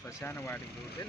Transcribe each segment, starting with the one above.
శ్మశాన వాటికి పోతే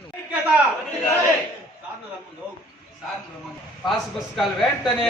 పాస్ పుస్తకాలు వెంటనే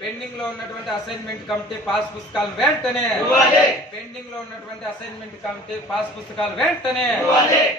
పెండింగ్ లో ఉన్నటువంటి అసైన్మెంట్ కమిటీ పాస్ పుస్తకాలు వెంటనే పెండింగ్ లో ఉన్నటువంటి అసైన్మెంట్ కమిటీ పాస్ పుస్తకాలు వెంటనే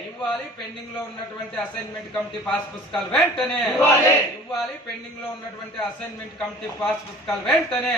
ఇవ్వాలి. పెండింగ్ లో ఉన్నటువంటి అసైన్మెంట్ కమిటీ పాస్ పుస్తకాలు వెంటనే ఇవ్వాలి. పెండింగ్ లో ఉన్నటువంటి అసైన్మెంట్ కమిటీ పాస్ పుస్తకాలు వెంటనే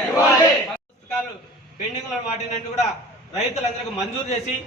పుస్తకాలు పెండింగ్ లో వాటినంటూ కూడా రైతులందరికీ మంజూరు చేసి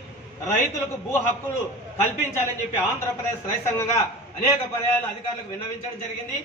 రైతులకు భూ హక్కులు కల్పించాలని చెప్పి ఆంధ్రప్రదేశ్ రైతు సంఘంగా అనేక పర్యాయాలు అధికారులకు విన్నవించడం జరిగింది.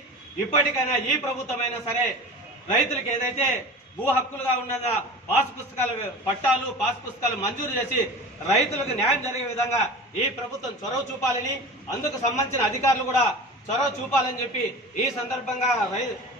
ఇప్పటికైనా ఈ ప్రభుత్వమైనా సరే రైతులకు ఏదైతే భూ హక్కులుగా ఉన్న పాస్ పుస్తకాల పట్టాలు పాస్ పుస్తకాలు మంజూరు చేసి రైతులకు న్యాయం జరిగే విధంగా ఈ ప్రభుత్వం చొరవ చూపాలని, అందుకు సంబంధించిన అధికారులు కూడా చొరవ చూపాలని చెప్పి ఈ సందర్భంగా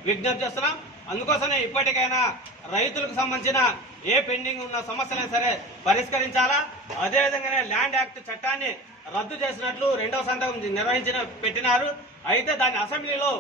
విజ్ఞప్తి చేస్తున్నాం. అందుకోసమే ఇప్పటికైనా రైతులకు సంబంధించిన ఏ పెండింగ్ ఉన్న సమస్యలైనా సరే పరిష్కరించాలా. అదేవిధంగానే ల్యాండ్ యాక్ట్ చట్టాన్ని రద్దు చేసినట్లు 2వ సంతకం పెట్టినారు. అయితే దాని అసెంబ్లీలో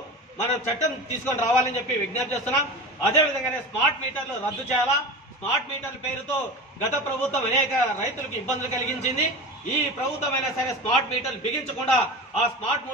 మనం చట్టం తీసుకొని రావాలని చెప్పి విజ్ఞప్తి చేస్తున్నాం. అదేవిధంగానే స్మార్ట్ మీటర్లు రద్దు చేయాలా. స్మార్ట్ మీటర్ల పేరుతో గత ప్రభుత్వం అనేక రైతులకు ఇబ్బందులు కలిగించింది. ఈ ప్రభుత్వమైనా సరే స్మార్ట్ మీటర్లు బిగించకుండా ఆ స్మార్ట్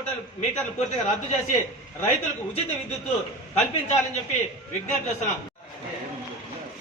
మీటర్లు పూర్తిగా రద్దు చేసి రైతులకు ఉచిత విద్యుత్ కల్పించాలని చెప్పి విజ్ఞప్తి చేస్తున్నాం.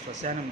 శ్మశానం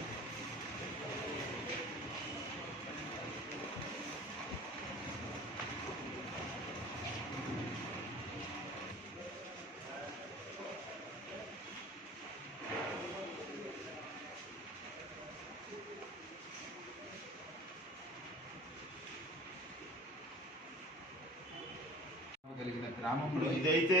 గ్రామంలో ఇదైతే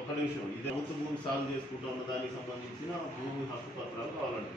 ఒక నిమిషం, ఇది ప్రభుత్వ భూమి సాగు చేసుకుంటున్న దానికి సంబంధించిన భూమి హక్కు పత్రాలు కావాలంటే,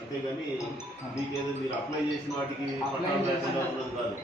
అంతేగాని మీకేదో మీరు అప్లై చేసిన వాటికి పట్టాలు లేకుండా ఉన్నది కాదు.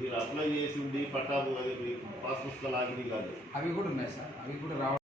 మీరు అప్లై చేసి ఉండి పట్టాలు పాస్ పుస్తకాలు ఆగినవి కాదు. అవి కూడా ఉన్నాయి సార్, అవి కూడా రావాలి.